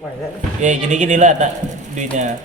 Ya gini-gini lah tak duitnya.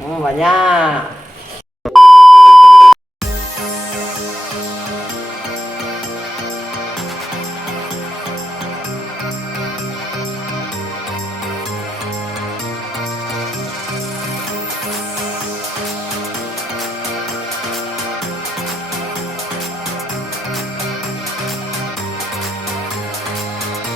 Banyak.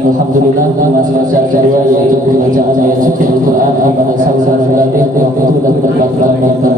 Alhamdulillah, masa kedua yaitu pembacaan ayat suci Al-Quran kepada saudara Batin waktu itu dan berkat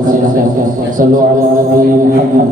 silakan. Sallu ala Nabi Muhammad.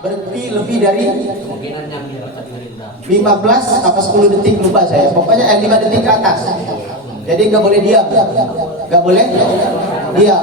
Berhenti lebih dari 15 apa 10 detik lupa saya. Pokoknya 5 detik ke atas. Jadi nggak boleh diam, nggak boleh diam.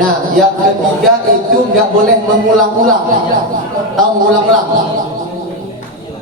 Nah, yang ketiga itu nggak boleh mengulang-ulang. Tahu mengulang-ulang?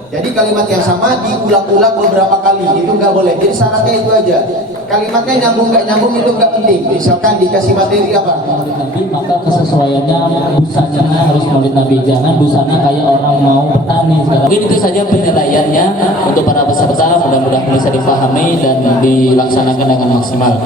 Jadi kalimat yang sama diulang-ulang beberapa kali, itu nggak boleh. Jadi syaratnya itu aja. Kalimatnya nyambung nggak nyambung itu nggak penting. Misalkan dikasih materi apa? Nabi, maka kesesuaiannya busanya harus maulid Nabi, jangan busana kayak orang mau bertani sekarang. Mungkin itu saja penilaiannya untuk para peserta, mudah-mudahan bisa difahami dan dilaksanakan dengan maksimal.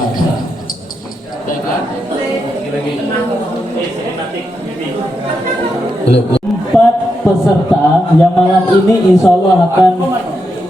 Empat peserta yang malam ini insya Allah akan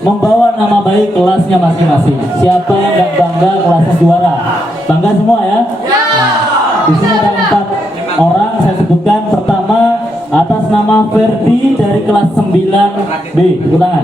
membawa nama baik kelasnya masing-masing. Siapa yang nggak bangga kelasnya juara? Bangga semua ya? Di sini ada 4 orang, saya sebutkan. Pertama, atas nama Ferdi dari kelas 9B. Tepuk tangan.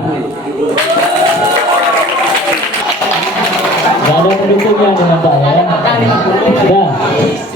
Gak ada pendukungnya dengan Pak ya. Sudah.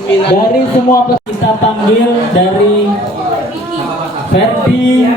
Dari semua kita panggil dari Ferdi.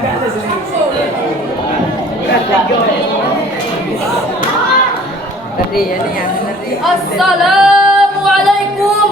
Assalamualaikum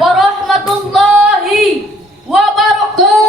warahmatullahi wabarakatuh.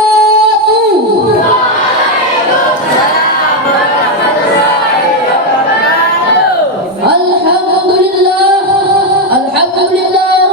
Alhamdulillah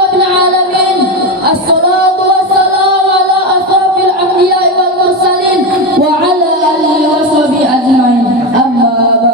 rabbil alamin. Assalatu wassalamu ala asrafil anbiya'i wal mursalin wa ala alihi wa sahbihi ajmain. Amma ba'du.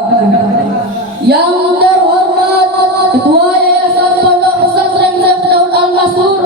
Yang terhormat Ketua Yayasan Pondok Pesantren Syekh Daud Al-Masrur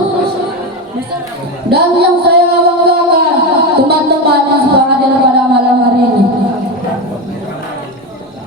dan yang saya banggakan teman-teman yang sudah hadir pada malam hari ini.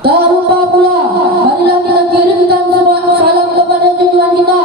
Tak lupa pula, marilah kita kirimkan sebuah salam kepada junjungan kita,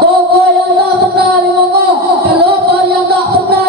tokoh yang tak pernah dimongo, pelopor yang tak pernah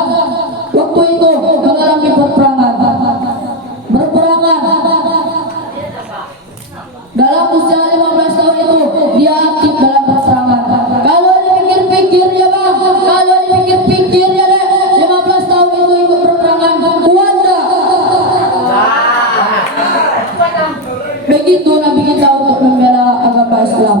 Begitu Nabi kita untuk membela agama Islam.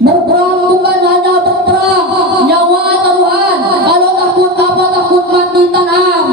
Berperang bukan hanya berperang, nyawa taruhan. Kalau takut apa, takut mati tanam.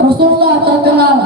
Rasulullah terkenal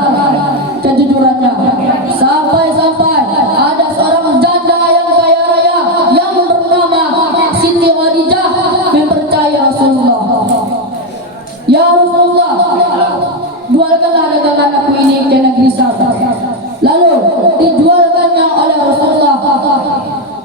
kejujurannya. Sampai-sampai ada seorang janda yang kaya raya yang bernama Siti Khadijah mempercayai Rasulullah. Ya Rasulullah, jualkanlah dagangan aku ini ke negeri Syam. Lalu dijualkannya oleh Rasulullah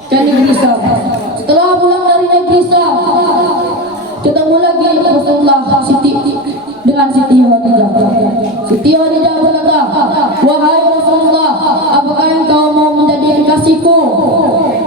ke negeri Syam. Setelah pulang dari negeri Syam, ketemu lagi Rasulullah dengan Siti Khadijah. Siti Khadijah berkata, wahai Rasulullah, apakah engkau mau menjadi kekasihku?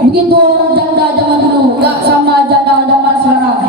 Begitu orang janda zaman dulu, gak sama janda zaman sekarang.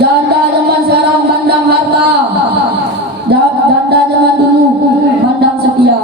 Janda zaman sekarang pandang harta, janda zaman dulu pandang setia.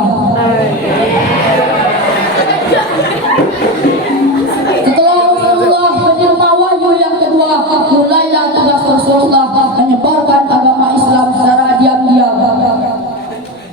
Setelah Rasulullah menerima wahyu yang kedua, mulailah tugas Rasulullah menyebarkan agama Islam secara diam-diam.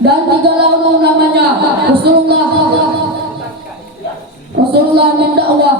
Dan 3 tahun lamanya Rasulullah mendakwah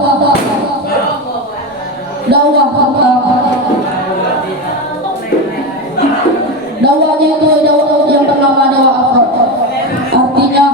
dakwahnya itu dakwah yang bernama dakwah afrod. Artinya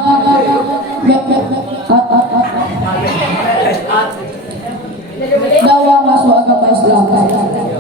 dakwah masuk agama Islam.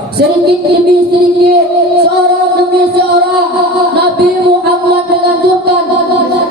Sedikit demi sedikit, seorang demi seorang, Nabi Muhammad menganjurkan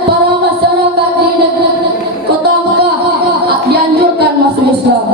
para masyarakat di kota Mekah dianjurkan masuk Islam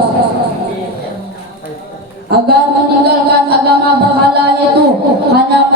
agar meninggalkan agama berhala, itu hanya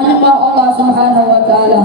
menyembah Allah Subhanahu wa taala.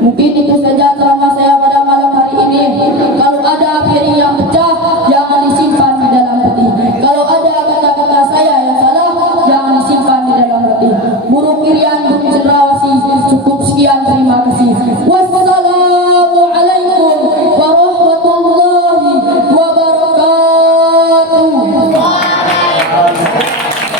Mungkin itu saja ceramah saya pada malam hari ini. Kalau ada piring yang pecah, jangan disimpan di dalam hati. Kalau ada kata-kata saya yang salah, jangan disimpan di dalam hati. Buruk kirian, buruk cendrawasih. Cukup sekian, terima kasih. Wassalamualaikum warahmatullahi wabarakatuh.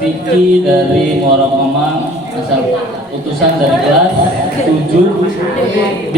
Vicky dari Muara Kemang, asal utusan dari kelas 7D.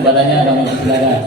Badannya ada silakan.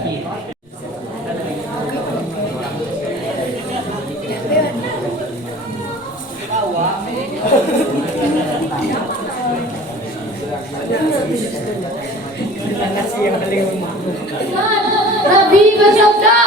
Nabi bersabda,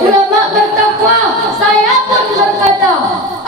ulama bertakwa, saya pun berkata,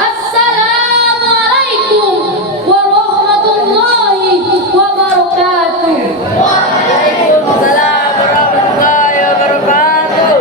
Assalamualaikum warahmatullahi wabarakatuh. Waalaikumsalam warahmatullahi wabarakatuh.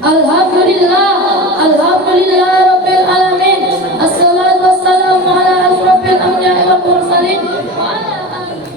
Alhamdulillah rabbil alamin. Assalatu wassalamu ala asrofil anbiya'i wal mursalin.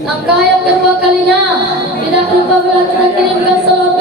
Langkah yang kedua kalinya, tidak lupa bila kita kirimkan salam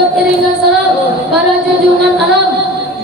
pada junjungan alam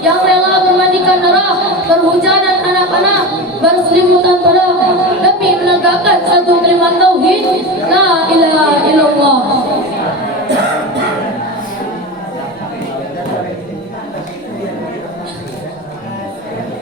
yang rela bermandikan darah, berhujanan anak-anak, berselimutan pada demi menegakkan satu kalimat tauhid, la ilaha illallah.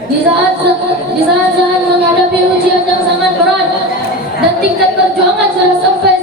Di saat menghadapi ujian yang sangat berat dan tingkat perjuangan sudah sampai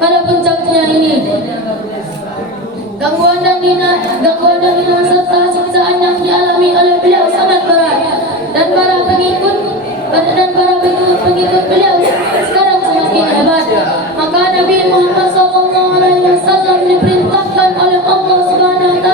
pada puncaknya ini, gangguan dan hina serta siksaan yang dialami oleh beliau sangat berat, dan para pengikut beliau sekarang semakin hebat. Maka Nabi Muhammad SAW diperintahkan oleh Allah Subhanahu wa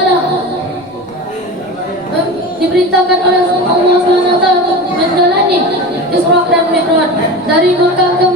taala untuk menjalani Isra dan Mi'raj dari Makkah ke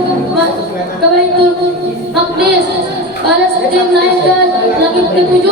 Baitul Maqdis, Palestina naik ke langit ke-7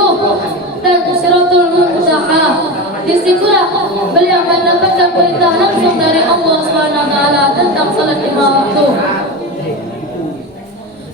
dan Siratul Muntaha. Disitulah beliau mendapatkan perintah langsung dari Allah Subhanahu wa taala tentang salat 5 waktu.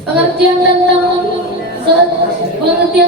Pengertian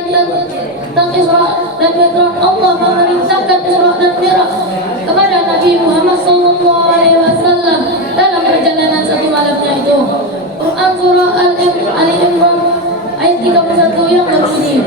tentang Isra dan Mi'raj, Allah memerintahkan Isra dan Mi'raj kepada Nabi Muhammad SAW dalam perjalanan satu malamnya itu. Quran surah Ali Imran ayat 31 yang berbunyi,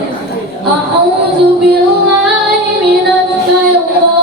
A'udzu billahi minasy syaithanir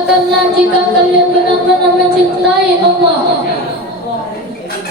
Katakanlah jika kalian benar-benar mencintai Allah,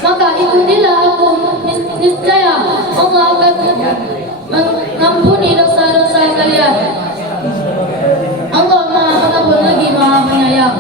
maka ikutilah aku, niscaya Allah akan mengampuni dosa-dosa kalian. Allah Maha Pengampun lagi Maha Penyayang.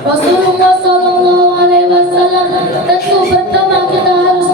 Rasulullah Sallallahu Alaihi Wasallam, tentu pertama kita harus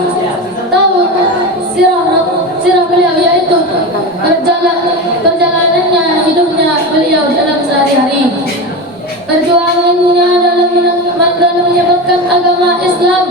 tahu sirah beliau, yaitu perjalanannya hidupnya beliau dalam sehari-hari, perjuangannya dalam menyebarkan agama Islam.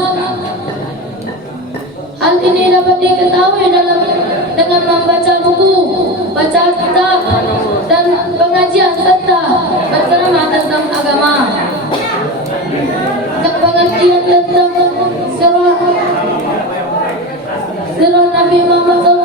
Hal ini dapat diketahui dengan membaca buku, baca kitab, dan pengajian serta berceramah tentang agama. Pengertian tentang sirah Nabi Muhammad SAW.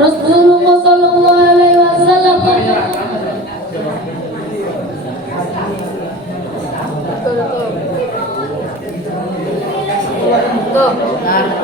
Rasulullah Sallallahu Alaihi Wasallam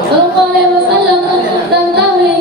Sallallahu Alaihi Wasallam dan tahri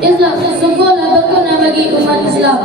Islam sungguhlah berguna bagi umat Islam.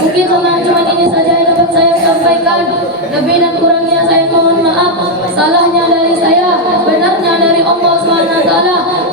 Mungkin cuma ini saja yang dapat saya sampaikan. Lebih dan kurangnya saya mohon maaf. Salahnya dari saya, benarnya dari Allah SWT.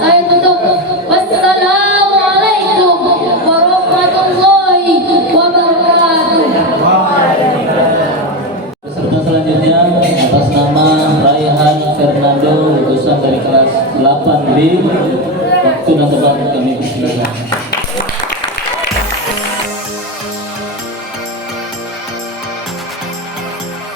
Saya tutup. Wassalamualaikum warahmatullahi wabarakatuh. Peserta selanjutnya atas nama Raihan Fernando, lulusan dari kelas 8B. Waktu dan tempat kami persilakan.